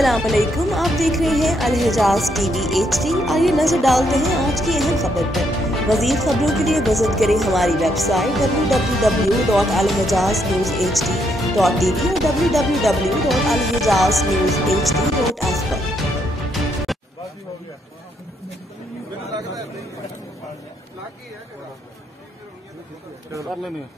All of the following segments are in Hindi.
अस्सलाम वालेकुम, आप देख रहे हैं अल-हिजाज़ टीवी HD। आइए नजर डालते हैं आज की अहम खबर पर। मज़ीद खबरों के लिए विजिट करें हमारी वेबसाइट www.alhijaznewshd.tv और www.alhijaznewshd.ask पर।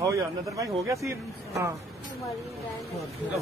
हो यार नदर भाई हो गया सी। हाँ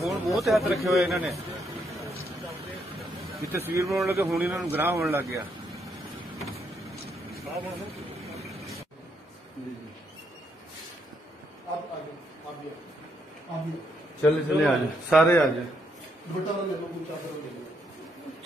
ਹੁਣ ਬਹੁਤ ਹੱਥ ਰੱਖੇ ਹੋਏ ਇਹਨਾਂ ਨੇ ਇਹ ਤਸਵੀਰ ਬਣਾਉਣ ਲੱਗੇ ਹੁਣ ਇਹਨਾਂ ਨੂੰ ਗਰਾਹ ਹੋਣ ਲੱਗ ਗਿਆ। चले चले आज सारे आज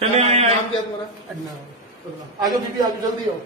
चले आए आगे बीबी आगे जल्दी आओ।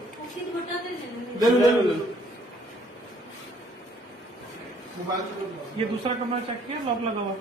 ये दूसरा कमरा चेक किया, लॉक लगा हुआ,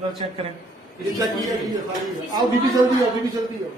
लॉक चेक करें। आओ बीबी जल्दी आओ, बीबी जल्दी आओ।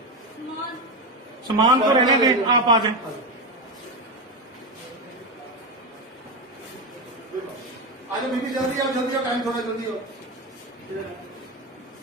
सामान को रहने दें, आप आ जाएं। आगे बीबी जल्दी आओ, जल्दी आओ, टाइम थोड़ा जल्दी आओ।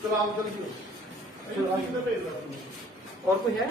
चलो आओ जल्दी आओ। और कोई है?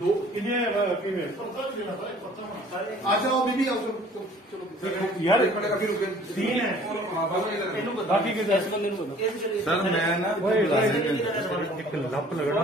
दो आ जाओ बीबी आओ। चलो यार काफी रुके तीन है बाकी के सर मैं ना एक लप लगना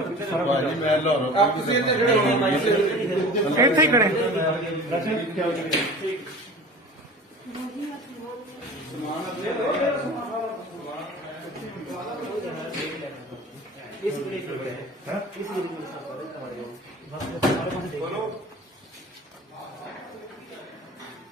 भाजी मैं ला रहा हूं ਇੱਥੇ ਹੀ खड़े।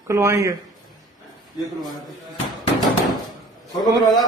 खुलवाएंगे ये खुलवाना खोलो दरवाजा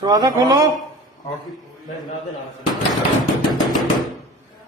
दरवाजा खोलो।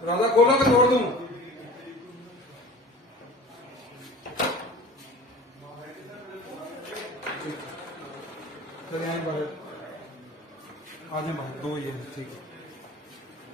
दरवाजा खोलो मैं तोड़ दूं। चले आए बाहर आगे बाहर दो ये ठीक है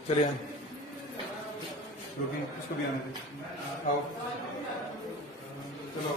चले आए रुकिए इसको भी आने दे आओ चलो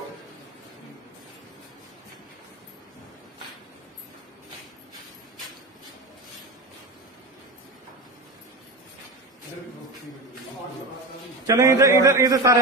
चले इधर इधर इधर सारे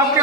आपके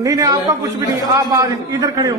नहीं नहीं आपका कुछ भी नहीं, आप आ इधर खड़े हो।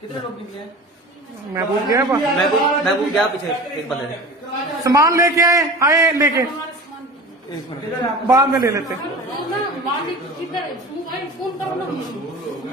कितने लोग निकले? महबूब गया महबूब गया पीछे एक बंदे ने। सामान लेके आए लेके बाद में ले लेते।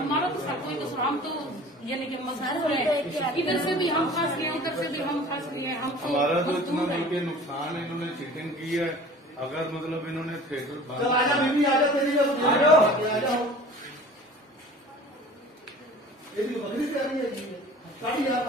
हमारा तो कोई तो हम तो यानी कि मजबूर है, इधर से भी हम फंस गए, उधर से भी हम फंस गए। हम हमारा तो इतना मिलके नुकसान है, इन्होंने चीटिंग की है। अगर मतलब इन्होंने थिएटर चल आजा बीबी आजा, तेरी आ जाओ। ये भी बकरी से आ रही है साड़ी यार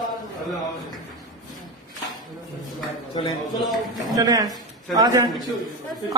चले चले आ जाए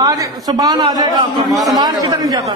आज सामान आ जाएगा आपका। सामान किधर नहीं जाता।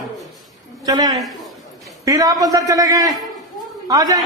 चले आए फिर आप अंदर चले गए, आ जाए।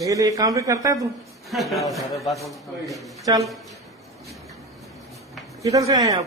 ये काम भी करता है तू। चल किधर से आए आप?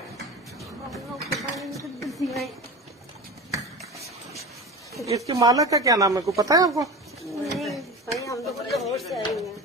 इसके मालिक का क्या नाम है, को पता है आपको? नहीं हम तो लाहौर से आए हैं।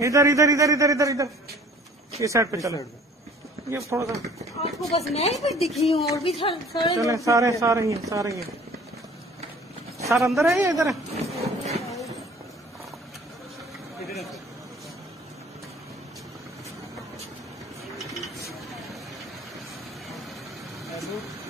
इधर इधर इधर इधर इधर इधर ये साइड पे चले। ये थोड़ा सा आपको बस मैं ही कोई दिखी हूँ और भी सारे चले। सारे सारे ही सर अंदर है या इधर है?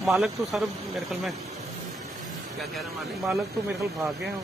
मालिक तो सर मेरे ख्याल में क्या कह रहे हैं मालिक तो मेरे ख्याल भाग गए हैं।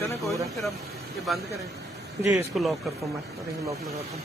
चलो कोई नहीं, फिर अब ये बंद करें। जी इसको लॉक करता हूँ मैं, रिंग लॉक लगाता हूँ।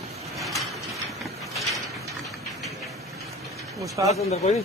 मुश्ताक अंदर कोई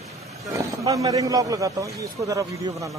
बस मैं रिंग लॉक लगाता हूँ, इसको जरा वीडियो बनाना।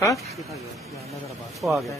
हाँ वो आ गया।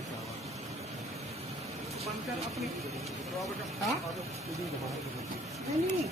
नहीं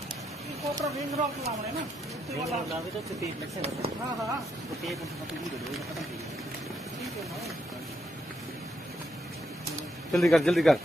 कोपरा रिंग लॉक लावणे ना हाँ हाँ जल्दी कर जल्दी कर।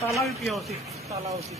ताला भी पिया उसी ताला उसी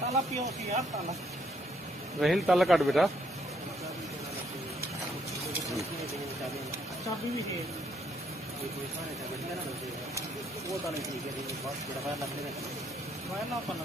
ताला पिया उसी यार ताला रहील ताला काट बेटा। चाबी भी है वो ताला ठीक है वायर ना पना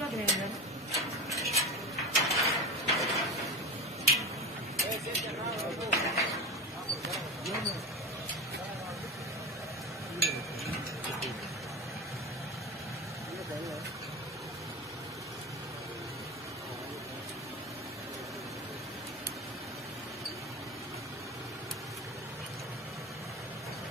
लग गया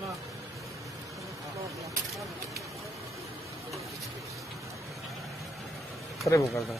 ना अरे वो करता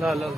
ला ला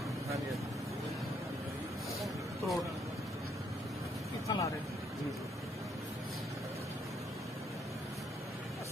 कितना ला रहे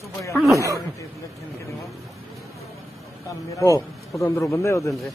सुबह ओ वो तो अंदर बंदे हो दिन से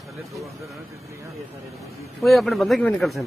वो अपने बंदे क्यों निकल से।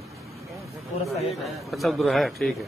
अच्छा उधर है ठीक है।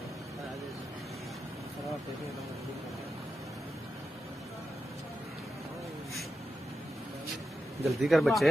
जल्दी कर बच्चे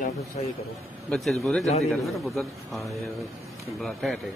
या फिर सही करो बच्चे बोले जल्दी कर मेरा पुत्र। हाँ ये बड़ा टाइट है।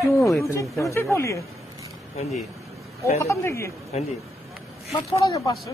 क्यों इतनी ऊंची खोलिए। हाँ जी वो खत्म देखिए। हाँ जी मैं थोड़ा जा पास से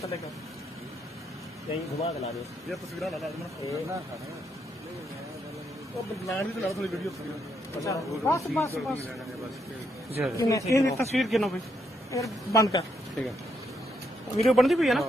चलेगा कहीं घुमा के ला दो ये तस्वीर ला दो बस बस बस ये तस्वीर गिनो भाई बंद कर। ठीक है वीडियो बनती हुई है ना।